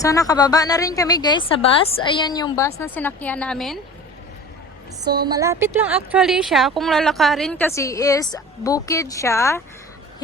So, nakababa na rin kami guys sa bus. Ayan yung bus na sinakyan namin. So, malapit lang actually siya. Kung lalakarin kasi is bukid siya.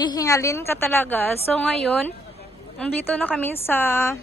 Hihingalin ka talaga. So, ngayon, andito na kami sa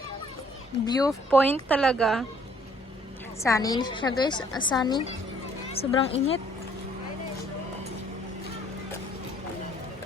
viewpoint talaga. Sunny siya guys. Sunny. Sobrang init.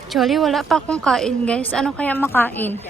Actually, wala pa akong kain guys. Ano kaya makain?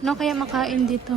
Ano kaya makain dito?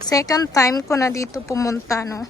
Second time ko na dito pumunta, no?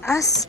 Taas.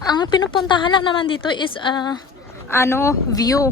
Ang pinupuntahan lang naman dito is, view.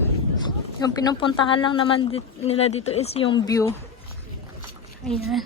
Yung pinupuntahan lang naman nila dito is yung view. Ayan.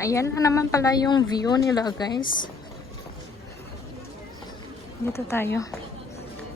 Ayan na naman pala yung view nila guys. Dito tayo.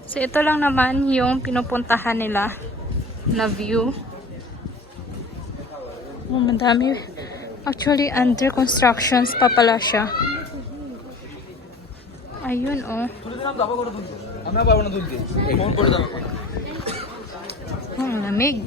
So ito lang naman yung pinupuntahan nila na view. Oh, madami. Actually under constructions pa pala siya. Ayun oh. Ang lamig.